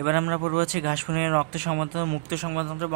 এবার আমরা পড়বো হচ্ছে ঘাসফড়িংয়ের রক্ত সংবহনতন্ত্র, মুক্ত সংবহনতন্ত্র,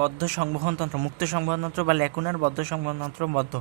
বদ্ধ সংবহনতন্ত্র। মুক্ত সংবহনতন্ত্র বা ল্যাকুনার, বদ্ধ সংবহনতন্ত্র বদ্ধ।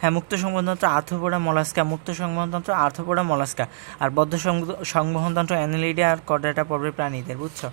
হ্যাঁ, মুক্ত সংবহনতন্ত্র আর্থ্রোপোডা মলাস্কা, মুক্ত সংবহনতন্ত্র আর্থ্রোপোডা মলাস্কা। আর বদ্ধ সংবহনতন্ত্র অ্যানেলিডা আর কর্ডাটা পর্বের প্রাণীদের, বুঝছো?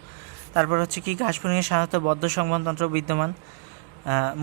তারপর হচ্ছে কি, ঘাসফড়িংয়ে সাধারণত বদ্ধ সংবহনতন্ত্র বিদ্যমান,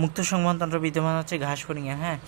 মুক্ত সংবহনতন্ত্র বিদ্যমান হচ্ছে ঘাসফড়িংয়ে। হ্যাঁ,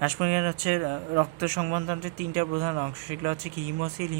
ঘাসফড়িংয়ের হচ্ছে রক্ত সংবহনতন্ত্রের তিনটা প্রধান অংশ, সেগুলো হচ্ছে কি হিমোসিল,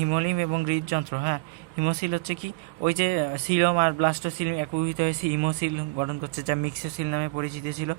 হিমোলিম এবং হৃদযন্ত্র। হ্যাঁ, হিমোসিল হচ্ছে কি, ওই যে সিলম আর ব্লাস্টোসিল একীভূত হয়েছে হিমোসিল গঠন করছে, যা মিক্সোসিল নামে পরিচিত ছিল।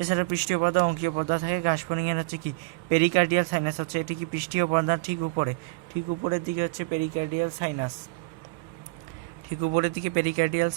এছাড়া পৃষ্ঠীয় পর্দা, অঙ্কীয় পর্দা থাকে। ঘাসফড়িংয়ের হচ্ছে কি পেরিকার্ডিয়াল সাইনাস হচ্ছে, এটি কি পৃষ্ঠীয় পর্দার ঠিক উপরের দিকে হচ্ছে পেরিকার্ডিয়াল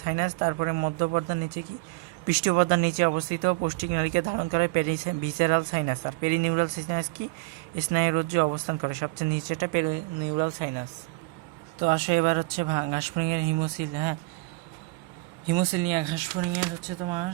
সাইনাস, তারপরে মধ্যপর্দার নিচে কি, পৃষ্ঠীয় পর্দার নিচে অবস্থিত পৌষ্টিক নালীকে ধারণ করে ভিসেরাল সাইনাস। আর পেরিনিউরাল সাইনাস কি, স্নায়ুরজ্জু অবস্থান করে, সবচেয়ে নিচেটা পেরিনিউরাল সাইনাস। তো আসো এবার হচ্ছে ঘাসফড়িংয়ের হিমোসিল। হ্যাঁ, হিমোসিল নিয়ে ঘাসফড়িংয়ের হচ্ছে তোমার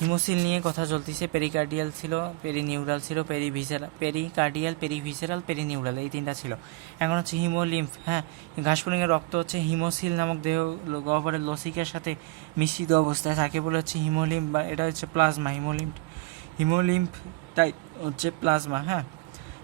হিমোসিল নিয়ে কথা চলতেছে। পেরিকার্ডিয়াল ছিল, পেরিনিউরাল ছিল, পেরিকার্ডিয়াল, পেরিভিসেরাল, পেরিনিউরাল, এই তিনটা ছিল। এখন হচ্ছে হিমোলিম্ফ। হ্যাঁ, ঘাসফড়িংয়ের রক্ত হচ্ছে হিমোসিল নামক দেহ গহ্বরের লসিকার সাথে মিশ্রিত অবস্থায় থাকে বলে হচ্ছে হিমোলিম্ফ, বা এটা হচ্ছে প্লাজমা। হিমোলিম্ফটাই হচ্ছে প্লাজমা। হ্যাঁ,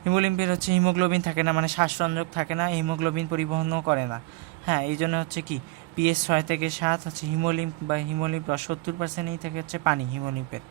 হিমোলিম্ফের হচ্ছে হিমোগ্লোবিন থাকে না, মানে শ্বাসরঞ্জক থাকে না, হিমোগ্লোবিন পরিবহনও করে না। হ্যাঁ, এই জন্য হচ্ছে কি পিএস 6 থেকে 7 হচ্ছে হিমোলিম্ফ 70%ই থেকে হচ্ছে পানি। হিমোলিম্ফের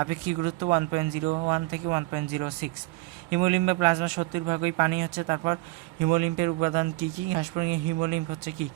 আপেক্ষিক গুরুত্ব 1.01 থেকে 1.06। হিমোলিম্ফে প্লাজমা 70% পানি হচ্ছে। তারপর হিমোলিম্ফের উপাদান কী কী? ঘাসফড়িংয়ের হিমোলিম্ফ হচ্ছে কি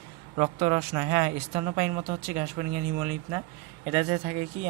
রক্তরস নয়। হ্যাঁ, স্তন্যপায়ীর মতো হচ্ছে ঘাসফড়িংয়ের হিমোলিম্ফ না। এটাতে থাকে কি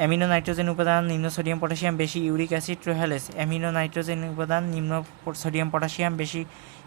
অ্যামিনো নাইট্রোজেন উপাদান, নিম্ন সোডিয়াম পটাশিয়াম, বেশি ইউরিক অ্যাসিড, ট্রোহ্যালেস। অ্যামিনো নাইট্রোজেন উপাদান, নিম্ন সোডিয়াম পটাশিয়াম, বেশি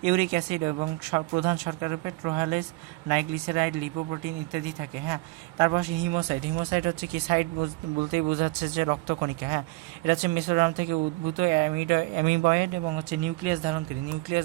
ইউরিক অ্যাসিড এবং প্রধান শর্করারূপে ট্রোহ্যালেস, নাইগ্লিসারাইড, লিপোপ্রোটিন ইত্যাদি থাকে। হ্যাঁ, তারপর আসে হিমোসাইট হচ্ছে কি, সাইট বলতেই বোঝাচ্ছে যে রক্তকণিকা। হ্যাঁ, এটা হচ্ছে মেসোডার্ম থেকে উদ্ভূত অ্যামিবয়েড এবং হচ্ছে নিউক্লিয়াস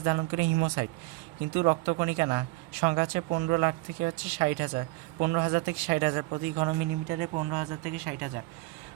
ধারণ করে হিমোসাইট, কিন্তু রক্তকণিকা না। সংখ্যা হচ্ছে 15 লাখ থেকে হচ্ছে 60,000, 15,000 থেকে 60,000 প্রতি ঘন মিলিমিটারে, 15,000 থেকে 60,000।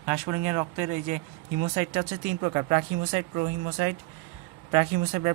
ঘাসফড়িংয়ের রক্তের এই যে হিমোসাইটটা হচ্ছে 3 প্রকার: প্রাক হিমোসাইট,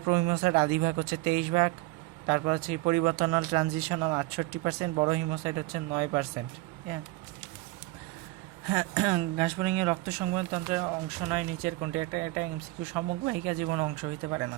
প্রোহিমোসাইট আদিভাগ হচ্ছে 23 ভাগ, তারপর হচ্ছে পরিবর্তনাল ট্রানজিশনাল 68%, বড় হিমোসাইট হচ্ছে 9%। হ্যাঁ, ঘাসফড়িংয়ের রক্ত সংবহন তন্ত্রের অংশ নয় নিচের কোনটি? এটা এমসিকিউ, সম্মুখ বাহিকা জীবন অংশ হইতে পারে না।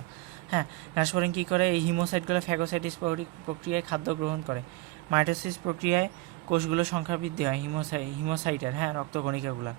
হ্যাঁ, ঘাসফড়িং কী করে? এই হিমোসাইটগুলো ফ্যাগোসাইটিস প্রক্রিয়ায় খাদ্য গ্রহণ করে। মাইটোসিস প্রক্রিয়ায় কোষগুলো সংখ্যা বৃদ্ধি হয় হিমোসাইটের, হ্যাঁ, রক্তকণিকাগুলো।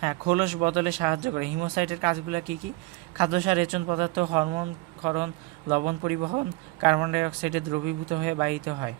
হ্যাঁ, খোলস বদলে সাহায্য করে। হিমোসাইটের কাজগুলো কী কী? খাদ্যসার, রেচন পদার্থ, হরমোন ক্ষরণ, লবণ পরিবহন, কার্বন ডাই অক্সাইডে দ্রবীভূত হয়ে বাহিত হয়।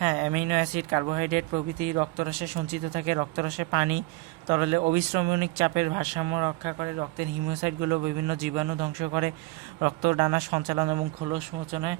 হ্যাঁ, অ্যামিনো অ্যাসিড, কার্বোহাইড্রেট প্রভৃতি রক্তরসে সঞ্চিত থাকে। রক্তরসে পানি তরলে অবিশ্রমণিক চাপের ভারসাম্য রক্ষা করে। রক্তের হিমোসাইটগুলো বিভিন্ন জীবাণু ধ্বংস করে, রক্ত ডানা সঞ্চালন এবং খোলস মোচনে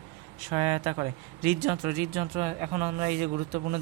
সহায়তা করে। হৃদযন্ত্র এখন আমরা এই যে গুরুত্বপূর্ণ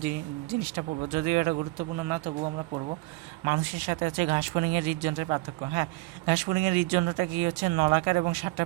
জিনিসটা পড়বো, যদিও এটা গুরুত্বপূর্ণ না তবুও আমরা পড়বো। মানুষের সাথে হচ্ছে ঘাসফড়িংয়ের হৃদযন্ত্রের পার্থক্য। হ্যাঁ, ঘাসফড়িংয়ের হৃদযন্ত্রটা কি হচ্ছে নলাকার এবং 7টা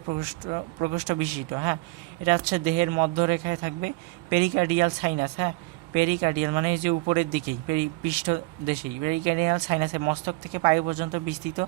প্রকোষ্ঠ বিশিষ্ট। হ্যাঁ, এটা হচ্ছে দেহের মধ্যরেখায় থাকবে। Pericardial sinus. হ্যাঁ, পেরিকার্ডিয়াল মানে এই যে উপরের দিকেই, পৃষ্ঠদেশেই। পেরিকার্ডিয়াল সাইনাসে মস্তক থেকে পায়ু পর্যন্ত বিস্তৃত,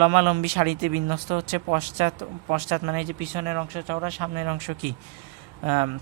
লম্বালম্বি সারিতে বিন্যস্ত হচ্ছে। পশ্চাৎ মানে এই যে পিছনের অংশ চওড়া, সামনের অংশ কি,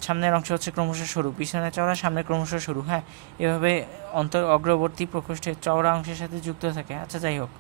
সামনের অংশ হচ্ছে ক্রমশ সরু, পিছনে চওড়া, সামনে ক্রমশ সরু। হ্যাঁ, এভাবে অগ্রবর্তী প্রকোষ্ঠের চওড়া অংশের সাথে যুক্ত থাকে। আচ্ছা, যাই হোক,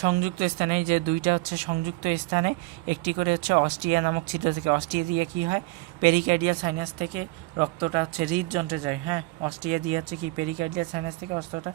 সংযুক্ত স্থানে যে দুইটা হচ্ছে সংযুক্ত স্থানে একটি করে হচ্ছে অস্টিয়া নামক ছিদ্র থেকে। অস্টিয়া দিয়ে কী হয়? পেরিকার্ডিয়াল সাইনাস থেকে রক্তটা হচ্ছে হৃদযন্ত্রে যায়। হ্যাঁ, অস্টিয়া দিয়ে হচ্ছে কি পেরিকার্ডিয়াল সাইনাস থেকে রক্তটা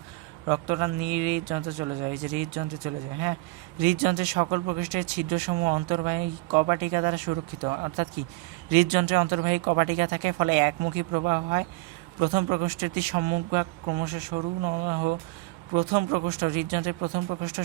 হৃদযন্ত্রে চলে যায়, এই যে হৃদযন্ত্রে চলে যায়। হ্যাঁ, হৃদযন্ত্রের সকল প্রকোষ্ঠের ছিদ্রসমূহ অন্তর্বাহী কপাটিকা দ্বারা সুরক্ষিত। অর্থাৎ কি, হৃদযন্ত্রে অন্তর্বাহী কপাটিকা থাকে, ফলে একমুখী প্রবাহ হয়। প্রথম প্রকোষ্ঠটি সম্মুখভাগ ক্রমশ সরু হৃদযন্ত্রের প্রথম প্রকোষ্ঠ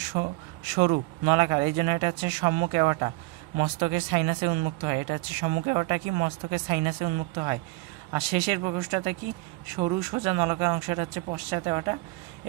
সরু নলাকার, এই জন্য এটা হচ্ছে সম্মুখ অ্যাওর্টা, মস্তকের সাইনাসে উন্মুক্ত হয়। এটা হচ্ছে সম্মুখ অ্যাওর্টা কি মস্তকের সাইনাসে উন্মুক্ত হয়। আর শেষের প্রকোষ্ঠটা কি সরু সোজা নলাকার অংশটা হচ্ছে পশ্চাৎ অ্যাওর্টা।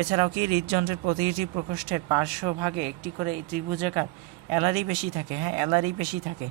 এছাড়াও কি হৃদযন্ত্রের প্রতিটি প্রকোষ্ঠের পার্শ্বভাগে একটি করে ত্রিভুজাকার অ্যালারি পেশি থাকে। হ্যাঁ, অ্যালারি পেশি থাকে।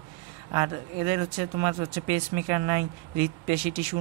আর এদের হচ্ছে তোমার হচ্ছে পেসমেকার নাই, হৃদপেশি টিস্যু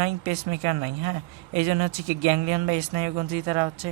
নাই, পেসমেকার নাই। হ্যাঁ, এই জন্য হচ্ছে কি গ্যাংলিয়ন বা স্নায়ুগ্রন্থি তারা হচ্ছে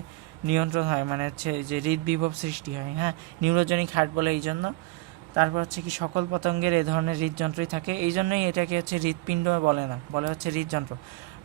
নিয়ন্ত্রণ হয়, মানে হচ্ছে যে হৃদবিভব সৃষ্টি হয়। হ্যাঁ, নিউরোজেনিক হার্ট বলে এই জন্য। তারপর হচ্ছে কি সকল পতঙ্গের এ ধরনের হৃদযন্ত্রই থাকে, এই জন্যই এটাকে হচ্ছে হৃৎপিণ্ড বলে না, বলে হচ্ছে হৃদযন্ত্র।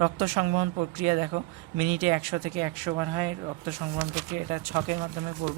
রক্ত সংবহন প্রক্রিয়া দেখো, মিনিটে 100 থেকে 100 বার হয় রক্ত সংবহন প্রক্রিয়া, এটা ছকের মাধ্যমে পড়ব।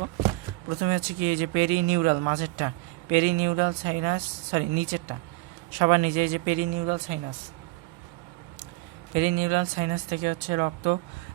প্রথমে হচ্ছে কি এই যে পেরিনিউরাল, মাঝেরটা পেরিনিউরাল সাইনাস, সরি নিচেরটা সবার নিচে, এই যে পেরিনিউরাল সাইনাস, পেরিনিউরাল সাইনাস থেকে হচ্ছে রক্ত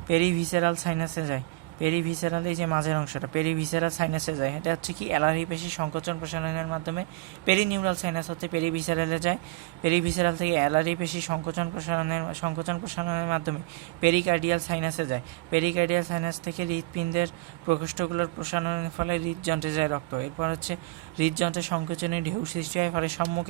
পেরিভিসেরাল সাইনাসে যায়, পেরিভিসেরাল এই যে মাঝের অংশটা পেরিভিসেরাল সাইনাসে যায়, এটা হচ্ছে কি অ্যালারি পেশি সংকোচন প্রসারণের মাধ্যমে পেরিনিউরাল সাইনাস হচ্ছে পেরিভিসেরালে যায়, পেরিভিসেরাল থেকে অ্যালারি পেশি সংকোচন প্রসারণের মাধ্যমে পেরিকার্ডিয়াল সাইনাসে যায়, পেরিকার্ডিয়াল সাইনাস থেকে হৃৎপিণ্ডের প্রকোষ্ঠগুলোর প্রসারণের ফলে হৃদযন্ত্রে যায় রক্ত। এরপর হচ্ছে হৃদযন্ত্রের সংকোচনে ঢেউ সৃষ্টি হয়, ফলে সম্মুখ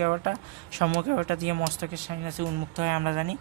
অ্যাওর্টা দিয়ে মস্তকের সাইনাসে উন্মুক্ত হয় আমরা জানি।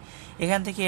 এখান থেকে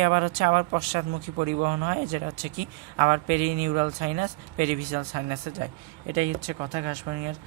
আবার পশ্চাৎমুখী পরিবহন হয়, যেটা হচ্ছে কি আবার পেরিনিউরাল সাইনাস পেরিভিসাল সাইনাসে যায়। এটাই হচ্ছে কথা ঘাসফড়িংয়ের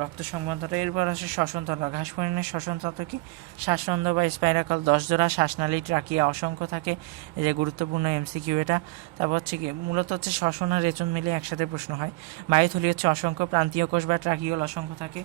রক্ত সংবহনতন্ত্র। এরপর আসে শ্বসনতন্ত্র। ঘাসফড়িংয়ের শ্বসনতন্ত্র কি? শ্বাসরন্ধ্র বা স্পাইরাকল 10 জোড়া, শ্বাসনালী ট্রাকিয়া অসংখ্য থাকে, এই যে গুরুত্বপূর্ণ এমসিকিউ এটা। তারপর হচ্ছে কি মূলত হচ্ছে শ্বসন আর রেচন মিলিয়ে একসাথে প্রশ্ন হয়। বায়ুথলি হচ্ছে অসংখ্য, প্রান্তীয় কোষ বা ট্রাকিওল অসংখ্য থাকে,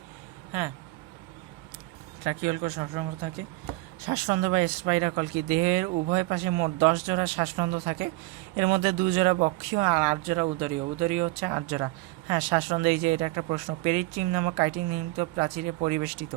হ্যাঁ ট্রাকিওল কোষ অসংখ্য থাকে। শ্বাসরন্ধ্র বা স্পাইরাকল কি? দেহের উভয় পাশে মোট 10 জোড়া শ্বাসরন্ধ্র থাকে, এর মধ্যে 2 জোড়া বক্ষীয় আর 8 জোড়া উদরীয় হচ্ছে 8 জোড়া, হ্যাঁ শ্বাসরন্ধ্র। এই যে এটা একটা প্রশ্ন, পেরিট্রিম নামক কাইটিন নির্মিত প্রাচীরে পরিবেষ্টিত,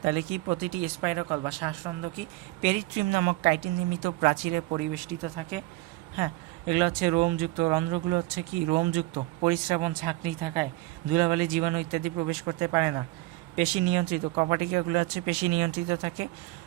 তাহলে কি প্রতিটি স্পাইরাকল বা শ্বাসরন্ধ্র কি পেরিট্রিম নামক কাইটিন নির্মিত প্রাচীরে পরিবেষ্টিত থাকে, হ্যাঁ। এগুলো হচ্ছে রোমযুক্ত, রন্ধ্রগুলো হচ্ছে কি রোমযুক্ত, পরিস্রাবণ ছাঁকনি থাকায় ধুলাবালি জীবাণু ইত্যাদি প্রবেশ করতে পারে না। পেশি নিয়ন্ত্রিত, কপাটিকাগুলো হচ্ছে পেশি নিয়ন্ত্রিত থাকে,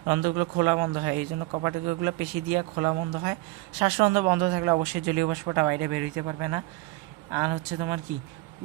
রন্ধ্রগুলো খোলা বন্ধ হয়, এই জন্য কপাটিকাগুলো পেশি দিয়ে খোলা বন্ধ হয়। শ্বাসরন্ধ্র বন্ধ থাকলে অবশ্যই জলীয় বাষ্পটা বাইরে বের হইতে পারবে না। আর হচ্ছে তোমার কি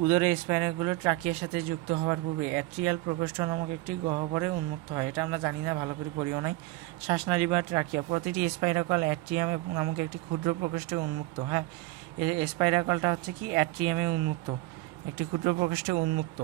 উদরের স্পাইনালগুলো ট্রাকিয়ার সাথে যুক্ত হওয়ার পূর্বে অ্যাট্রিয়াল প্রকোষ্ঠ নামক একটি গহ্বরে উন্মুক্ত হয়, এটা আমরা জানি না, ভালো করে পড়িও নাই। শ্বাসনালী বা ট্রাকিয়া, প্রতিটি স্পাইরাকল অ্যাট্রিয়ামে নামক একটি ক্ষুদ্র প্রকোষ্ঠে উন্মুক্ত, হ্যাঁ স্পাইরাকলটা হচ্ছে কি অ্যাট্রিয়ামে উন্মুক্ত, একটি ক্ষুদ্র প্রকোষ্ঠে উন্মুক্ত,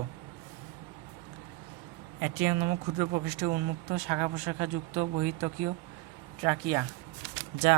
অ্যাট্রিয়াম নামক ক্ষুদ্র প্রকোষ্ঠে উন্মুক্ত। শাখা প্রশাখা যুক্ত বহির্ত্বকীয় ট্রাকিয়া, যা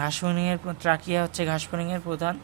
ঘাসফড়িংয়ের ট্রাকিয়া হচ্ছে ঘাসফড়িংয়ের প্রধান,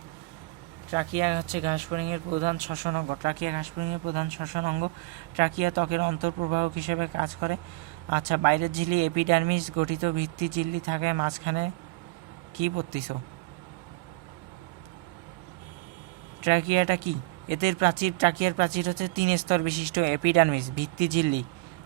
ট্রাকিয়া হচ্ছে ঘাসফড়িংয়ের প্রধান শ্বসন অঙ্গ, ট্রাকিয়া ঘাসফড়িংয়ের প্রধান শ্বসন অঙ্গ। ট্রাকিয়া ত্বকের অন্তঃপ্রবাহক হিসেবে কাজ করে। আচ্ছা, বাইরের ঝিল্লি এপিডার্মিস গঠিত, ভিত্তি ঝিল্লি থাকে মাঝখানে, কি পড়তিছো? ট্রাকিয়াটা কি? এদের প্রাচীর, ট্রাকিয়ার প্রাচীর হচ্ছে 3 স্তর বিশিষ্ট এপিডার্মিস, ভিত্তি ঝিল্লি,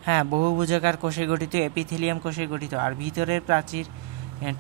হ্যাঁ বহুভুজাকার কোষে গঠিত, এপিথেলিয়াম কোষে গঠিত। আর ভিতরের প্রাচীর,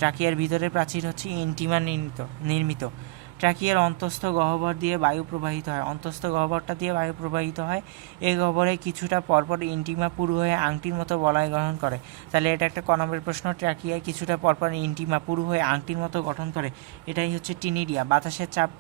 ট্রাকিয়ার ভিতরের প্রাচীর হচ্ছে ইন্টিমা নির্মিত। ট্রাকিয়ার অন্তঃস্থ গহ্বর দিয়ে বায়ু প্রবাহিত হয়, অন্তঃস্থ গহ্বরটা দিয়ে বায়ু প্রবাহিত হয়। এই গহ্বরে কিছুটা পরপর ইন্টিমা পুরু হয়ে আংটির মতো বলয় গঠন করে, তাহলে এটা একটা ক নম্বরের প্রশ্ন। ট্রাকিয়ায় কিছুটা পরপর ইন্টিমা পুরু হয়ে আংটির মতো গঠন করে, এটাই হচ্ছে টিনিডিয়া। বাতাসের চাপ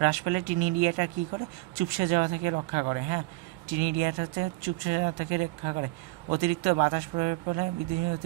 হ্রাস পেলে টিনিডিয়াটা কী করে? চুপসে যাওয়া থেকে রক্ষা করে, হ্যাঁ টিনিডিয়াটা হচ্ছে চুপসে যাওয়া থেকে রক্ষা করে। অতিরিক্ত বাতাস প্রয়োগ করে বিদ্যুৎ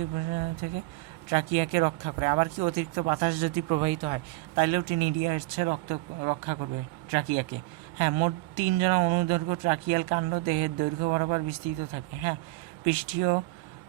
থেকে ট্রাকিয়াকে রক্ষা করে। আবার কি অতিরিক্ত বাতাস যদি প্রবাহিত হয় তাহলেও টিনিডিয়া হচ্ছে রক্ষা করবে ট্রাকিয়াকে, হ্যাঁ। মোট 3 জোড়া অনুদৈর্ঘ্য ট্রাকিয়াল কাণ্ড দেহের দৈর্ঘ্য বরাবর বিস্তৃত থাকে, হ্যাঁ পৃষ্ঠীয়,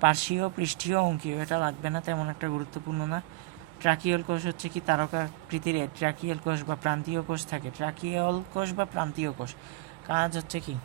পার্শ্বীয়, পৃষ্ঠীয়, অঙ্কীয়, এটা লাগবে না, তেমন একটা গুরুত্বপূর্ণ না। ট্রাকিয়াল কোষ হচ্ছে কি তারকাকৃতির ট্রাকিয়াল কোষ বা প্রান্তীয় কোষ থাকে, ট্রাকিয়াল কোষ বা প্রান্তীয় কোষ কাজ হচ্ছে কি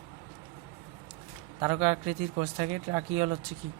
তারকাকৃতির কোষ থাকে। ট্রাকিয়াল হচ্ছে কি,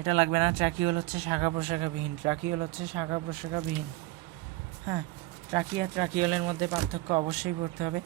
এটা লাগবে না। ট্রাকিওল হচ্ছে শাখা প্রশাখাবিহীন, ট্রাকিওল হচ্ছে শাখা প্রশাখাবিহীন, হ্যাঁ। ট্রাকিওলের মধ্যে পার্থক্য অবশ্যই পড়তে হবে।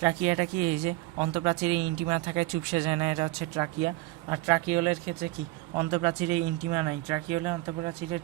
ট্রাকিয়াটা কি? এই যে অন্তঃপ্রাচীরে ইন্টিমা থাকায় চুপসে যায় না, এটা হচ্ছে ট্রাকিয়া। আর ট্রাকিওলের ক্ষেত্রে কি অন্তঃপ্রাচীরে ইন্টিমা নাই, ট্রাকিওলের অন্তঃপ্রাচীরে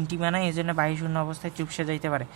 ইন্টিমা নাই, এই জন্য বায়ুশূন্য অবস্থায় চুপসে যাইতে পারে,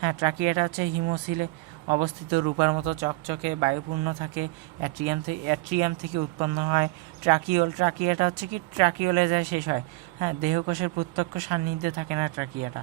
হ্যাঁ। ট্রাকিয়াটা হচ্ছে হিমোসিলে অবস্থিত, রূপার মতো চকচকে, বায়ুপূর্ণ থাকে, অ্যাট্রিয়াম থেকে উৎপন্ন হয়। ট্রাকিয়াটা হচ্ছে কি ট্রাকিওলে যায় শেষ হয়, হ্যাঁ দেহকোষের প্রত্যক্ষ সান্নিধ্যে থাকে না ট্রাকিয়াটা,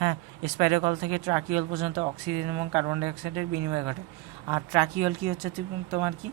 হ্যাঁ। স্পাইরাকল থেকে ট্রাকিওল পর্যন্ত অক্সিজেন এবং কার্বন ডাইঅক্সাইডের বিনিময় ঘটে। আর ট্রাকিওল কি হচ্ছে তোমার কি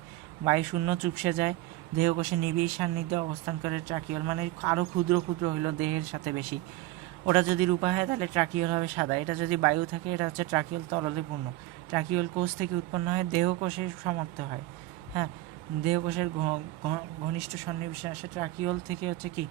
বায়ুশূন্য চুপসে যায়, দেহকোষে নিবিড় সান্নিধ্যে অবস্থান করে ট্রাকিওল, মানে আরও ক্ষুদ্র ক্ষুদ্র হইল দেহের সাথে বেশি। ওটা যদি রূপা হয় তাহলে ট্রাকিওল হবে সাদা, এটা যদি বায়ু থাকে এটা হচ্ছে ট্রাকিওল তরলে পূর্ণ। ট্রাকিওল কোষ থেকে উৎপন্ন হয়, দেহকোষে সমাপ্ত হয়, হ্যাঁ দেহকোষের ঘনিষ্ঠ সন্নিবেশে আসে। ট্রাকিওল থেকে হচ্ছে কি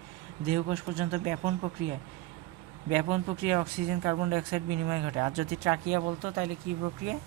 দেহকোষ পর্যন্ত ব্যাপন প্রক্রিয়ায় অক্সিজেন কার্বন ডাইঅক্সাইড বিনিময় ঘটে। আর যদি ট্রাকিয়া বলতো তাহলে কি প্রক্রিয়ায়?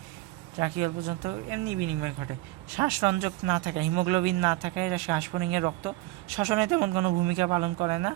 ট্রাকিওল পর্যন্ত এমনি বিনিময় ঘটে। শ্বাসরঞ্জক না থাকা, হিমোগ্লোবিন না থাকায় এরা শ্বাসফড়িংয়ের রক্ত শ্বসনে তেমন কোনো ভূমিকা পালন করে না।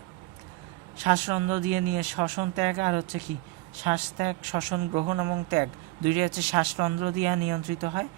শ্বাসরন্ধ্র দিয়ে নিয়ে শ্বসন ত্যাগ আর হচ্ছে কি শ্বাস ত্যাগ, শ্বসন গ্রহণ এবং ত্যাগ দুইটাই হচ্ছে শ্বাসরন্ধ্র দিয়ে নিয়ন্ত্রিত হয়।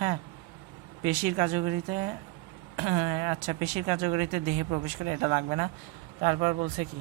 হ্যাঁ, পেশির কার্যকারিতা আচ্ছা, পেশির কার্যকারিতা দেহে প্রবেশ করে, এটা লাগবে না। তারপর বলছে কি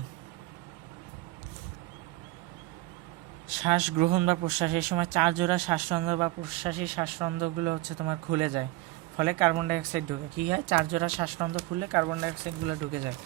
শ্বাস গ্রহণ বা প্রশ্বাসের সময় 4 জোড়া শ্বাসরন্ধ্র বা প্রশ্বাসী শ্বাসরন্ধ্রগুলো হচ্ছে তোমার খুলে যায়, ফলে কার্বন ডাইঅক্সাইড ঢুকে। কী হয়, 4 জোড়া শ্বাসরন্ধ্র খুললে কার্বন ডাইঅক্সাইডগুলো ঢুকে যায়।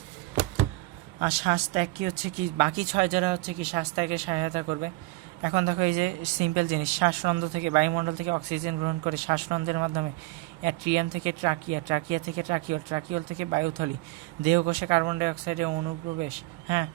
আর শ্বাস ত্যাগ কি হচ্ছে কি বাকি 6 জোড়া হচ্ছে কি শ্বাস ত্যাগে সহায়তা করবে। এখন দেখো এই যে সিম্পল জিনিস, শ্বাসরন্ধ্র থেকে বায়ুমণ্ডল থেকে অক্সিজেন গ্রহণ করে শ্বাসরন্ধ্রের মাধ্যমে অ্যাট্রিয়াম থেকে ট্রাকিয়া, ট্রাকিয়া থেকে ট্রাকিওল, ট্রাকিওল থেকে বায়ুথলি, দেহকোষে কার্বন ডাইঅক্সাইডের অনুপ্রবেশ, হ্যাঁ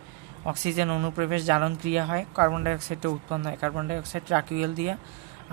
অক্সিজেন অনুপ্রবেশ, জ্বালন ক্রিয়া হয়, কার্বন ডাইঅক্সাইডটা উৎপন্ন হয়। কার্বন ডাইঅক্সাইড ট্রাকিওল দিয়ে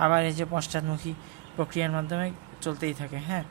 আবার এই যে পশ্চাৎমুখী প্রক্রিয়ার মাধ্যমে চলতেই থাকে। হ্যাঁ,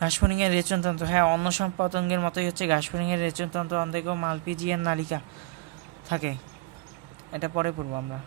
ঘাসফড়িংয়ের রেচনতন্ত্র, হ্যাঁ অন্য সব পতঙ্গের মতোই হচ্ছে ঘাসফড়িংয়ের রেচনতন্ত্র অন্ধেকেও মালপিজিয়ান নালিকা থাকে, এটা পরে পড়বো আমরা।